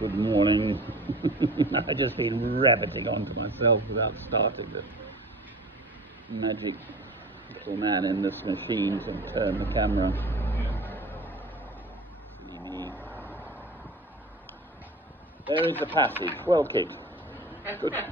Good morning. I just been rabbiting onto myself without starting the magic little man in this machine to turn the camera. See me. There is the passage. Well kicked.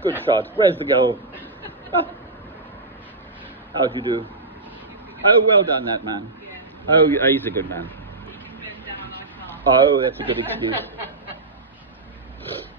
Good shot. Where's the goal? How'd you do? Oh, well done, that man. Oh, he's a good man. Oh, that's a good excuse.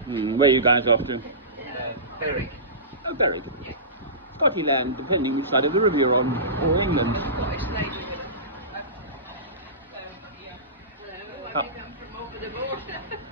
Where are you guys off to? Berwick. Oh, Berwick. Scotty land, depending which side of the river you're on, or England.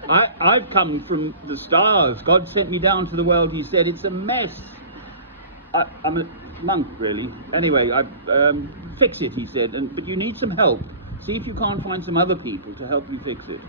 I've come from the stars. God sent me down to the world. He said it's a mess. I'm a monk, really. Anyway, fix it, he said, but you need some help. See if you can't find some other people to help you fix it.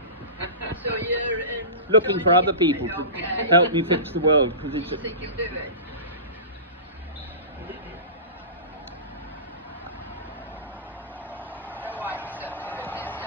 So you're looking for other people to help me fix the world, because it's. You think you'll do it?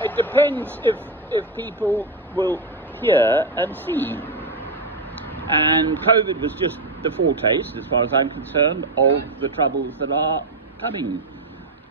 It depends if people will hear and see. And COVID was just the foretaste, as far as I'm concerned, of the troubles that are coming.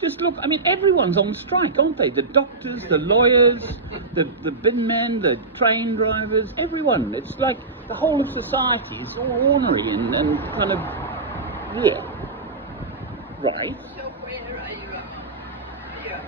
Just look, I mean, everyone's on strike, aren't they? The doctors, the lawyers, the bin men, the train drivers, everyone. It's like the whole of society is all ornery and kind of, yeah. Right. So where are you at?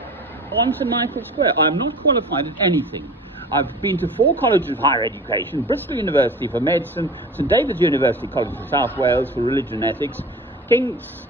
On St Michael's Square. I'm not qualified at anything. I've been to 4 colleges of higher education: Bristol University for medicine, St David's University College for South Wales for religion and ethics, Goldsmiths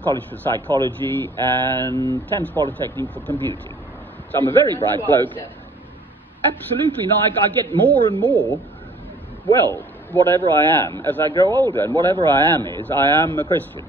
College for psychology, and Thames Polytechnic for computing. So I'm a very bright bloke. Absolutely. No, I get more and more, well, whatever I am as I grow older, and whatever I am a Christian.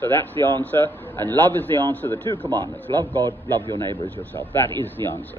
So that's the answer, and love is the answer. The 2 commandments: love God, love your neighbour as yourself. That is the answer.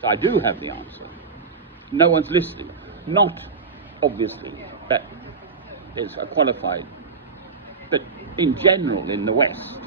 So I do have the answer. No one's listening. Not, obviously, that is a qualified. But in general, in the West,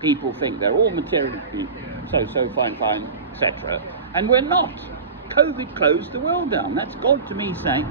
people think they're all material people, so, fine, etc. And we're not. COVID closed the world down. That's God to me saying,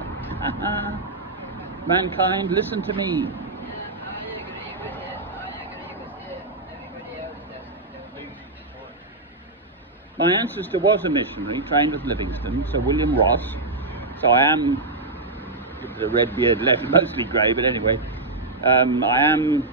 mankind, listen to me. My ancestor was a missionary, trained with Livingstone, Sir William Ross. So I am, with the red beard left, mostly grey, but anyway, I am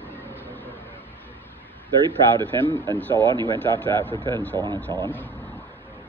very proud of him, and so on. He went out to Africa, and so on and so on.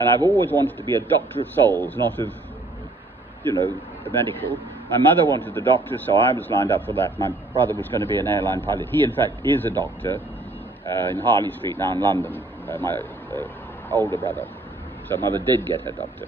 And I've always wanted to be a doctor of souls, not of, a medical. My mother wanted the doctor, so I was lined up for that. My brother was going to be an airline pilot. He, in fact, is a doctor in Harley Street now in London, my older brother. So mother did get her doctor.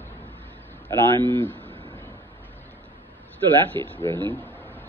And I'm still at it, really.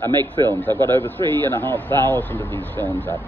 I make films. I've got over 3,500 of these films up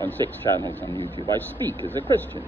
on 6 channels on YouTube. I speak as a Christian.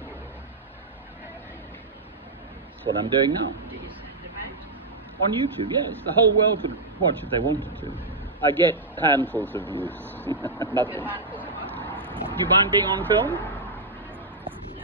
That's what I'm doing now. Do you send them out? On YouTube, yes. The whole world could watch if they wanted to. I get handfuls of views. Nothing. Do you mind being on film? No,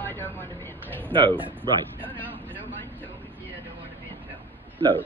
I don't want to be in film. No, right. No, I don't mind talking to you. I don't want to be in film. No,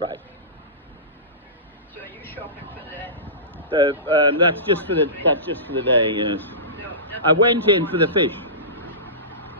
right. So are you shopping for the... That's just for the day. No, I went in for the fish.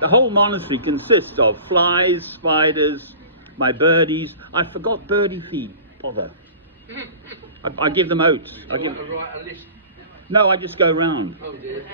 The whole monastery consists of flies, spiders, my birdies. I forgot birdie feed. Bother. I give them oats. I want to write a list. No, I just go round. Oh dear.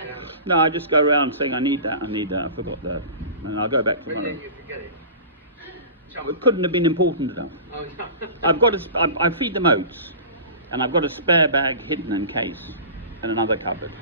No, I just go round saying I need that. I forgot that, and I'll go back When tomorrow. did you forget it? It couldn't have been important enough. Oh no. I feed them oats, and I've got a spare bag hidden in case, and another cupboard.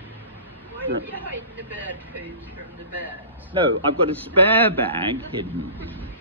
Why are you hiding the bird foods from the birds? No, I've got a spare bag hidden.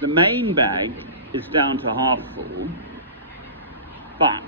The main bag is down to half full, but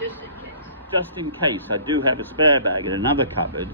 Just in case. just in case, I do have a spare bag in another cupboard,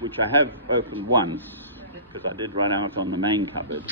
which I have opened once, because I did run out on the main cupboard.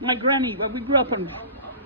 My granny, well, we grew up on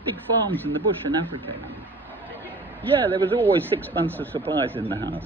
big farms in the bush in Africa. Yeah, there was always 6 months of supplies in the house.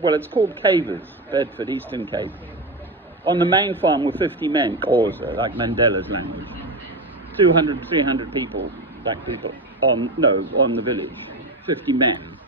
Well, it's called Cavers, Bedford, Eastern Cape. On the main farm were 50 men, Xhosa, like Mandela's language. 200, 300 people, black people, on the village, 50 men.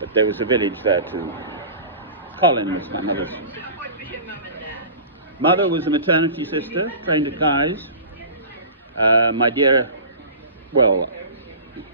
But there was a village there too. Colin was my mother's. So what was your mum and dad? Mother was a maternity sister, trained at Guy's.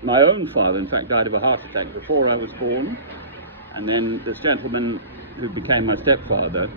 My own father, in fact, died of a heart attack before I was born. And then this gentleman who became my stepfather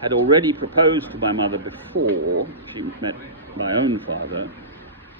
had already proposed to my mother before she met my own father.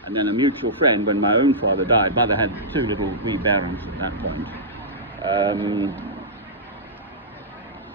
And then a mutual friend, when my own father died, mother had 2 little wee barons at that point.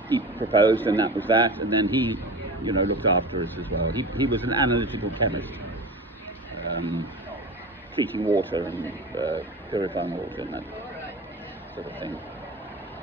He proposed, and that was that. And then he, looked after us as well. He was an analytical chemist, treating water and purifying water and that sort of thing.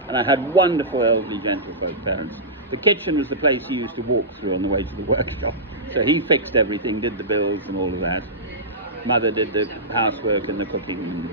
And I had wonderful elderly gentlefolk parents. The kitchen was the place he used to walk through on the way to the workshop. So he fixed everything, did the bills and all of that. Mother did the housework and the cooking.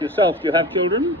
Yourself, do you have children?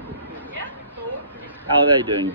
Yeah, 4. How are they doing?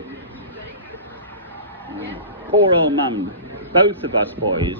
Poor old mum. Both of us boys,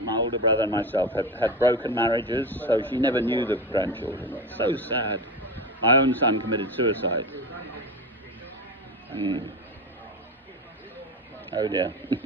my older brother and myself, had broken marriages, so she never knew the grandchildren. So sad. My own son committed suicide. Oh dear. We're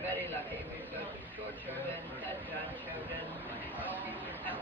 very lucky. We've got 4 children, 10 grandchildren.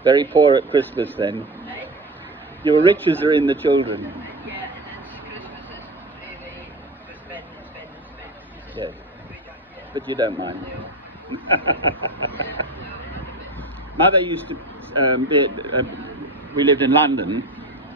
Very poor at Christmas then. Eh? Your riches are in the children. Yeah, and then Christmas is really we spend and spend and spend. Yes. We don't, yeah. But you don't mind. No. Mother used to, we lived in London,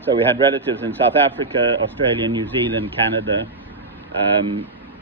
so we had relatives in South Africa, Australia, New Zealand, Canada,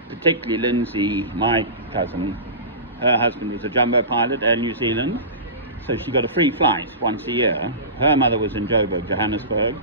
particularly Lindsay, my cousin. Her husband was a jumbo pilot, Air New Zealand, so she got a free flight once a year. Her mother was in Joburg, Johannesburg,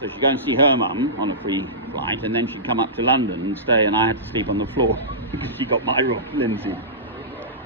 so she'd go and see her mum on a free flight, and then she'd come up to London and stay, and I had to sleep on the floor because she got my room, Lindsay.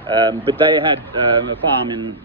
But they had a farm in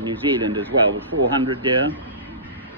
New Zealand as well with 400 deer.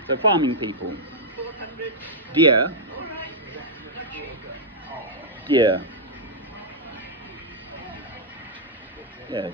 So farming people. 400. Deer. All right. Not cheap. Deer. Yes.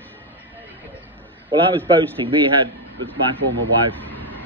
Well, I was boasting. We had, with my former wife,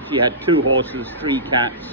she had 2 horses, 3 cats.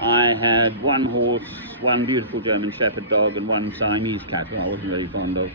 I had 1 horse, 1 beautiful German Shepherd dog, and 1 Siamese cat, who I wasn't very fond of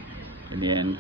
in the end.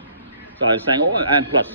So I was saying, and plus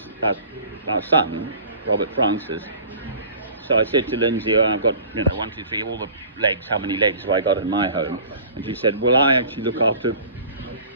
our son, Robert Francis. So I said to Lindsay, I've got, 1, 2, 3, all the legs, how many legs have I got in my home? And she said, well, I actually look after,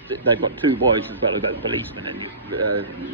they've got 2 boys as well, they've got policemen in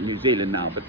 New Zealand now, but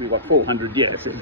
we've got 400 years, so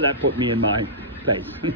that put me in my place. Oh,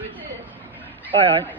it is. Aye, aye.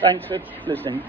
Thanks for listening.